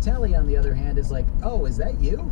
Tally, on the other hand, is like, oh, is that you?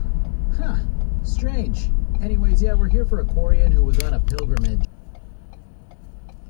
Huh, strange. Anyways, yeah, we're here for a Quarian who was on a pilgrimage.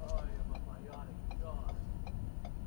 I am a bionic god.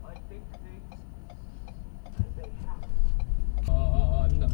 I think things as they happen.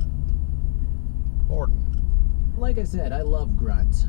Gordon. Like I said, I love Grunt.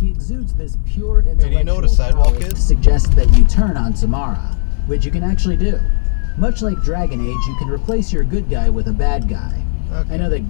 He exudes this pure intellectual Hey, do you know what a sidewalk prowess is? Suggests that you turn on Samara, which you can actually do. Much like Dragon Age, you can replace your good guy with a bad guy. Okay. I know that...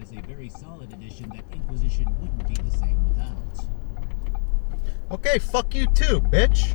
as a very solid addition that Inquisition wouldn't be the same without. Okay, fuck you too, bitch.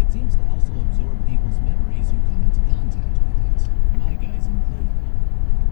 It seems to also absorb people's memories who come into contact with it, my guys included.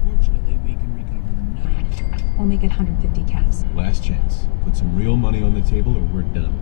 Fortunately, we can recover them now. I'll make it 150 caps. Last chance. Put some real money on the table or we're done.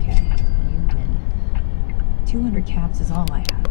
Okay, you win. 200 caps is all I have.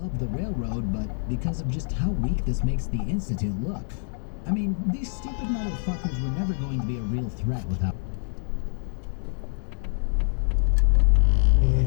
Love the railroad, but because of just how weak this makes the Institute look. I mean, these stupid motherfuckers were never going to be a real threat without... Yeah.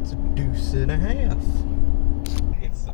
It's a deuce and a half.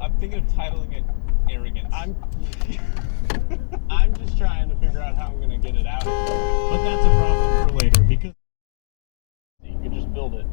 I'm thinking of titling it Arrogance. I'm just trying to figure out how I'm going to get it out. But that's a problem for later, because You can just build it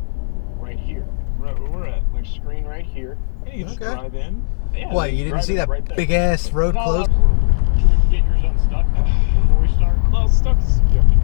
right here. Right where we're at. Like screen right here. And you can just Okay. drive in. Yeah, What, then you didn't drive see in that right there. big ass road No, closed? Should we get yours unstuck before we start? Well, stuck is subjective.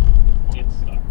It's stuck.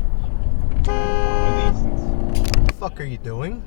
At least What the fuck are you doing?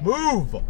Move!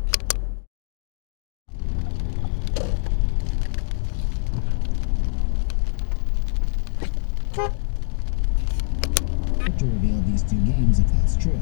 To reveal these two games if that's true,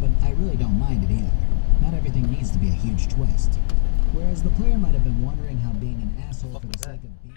but I really don't mind it either. Not everything needs to be a huge twist. Whereas the player might have been wondering how being an asshole for the sake of being...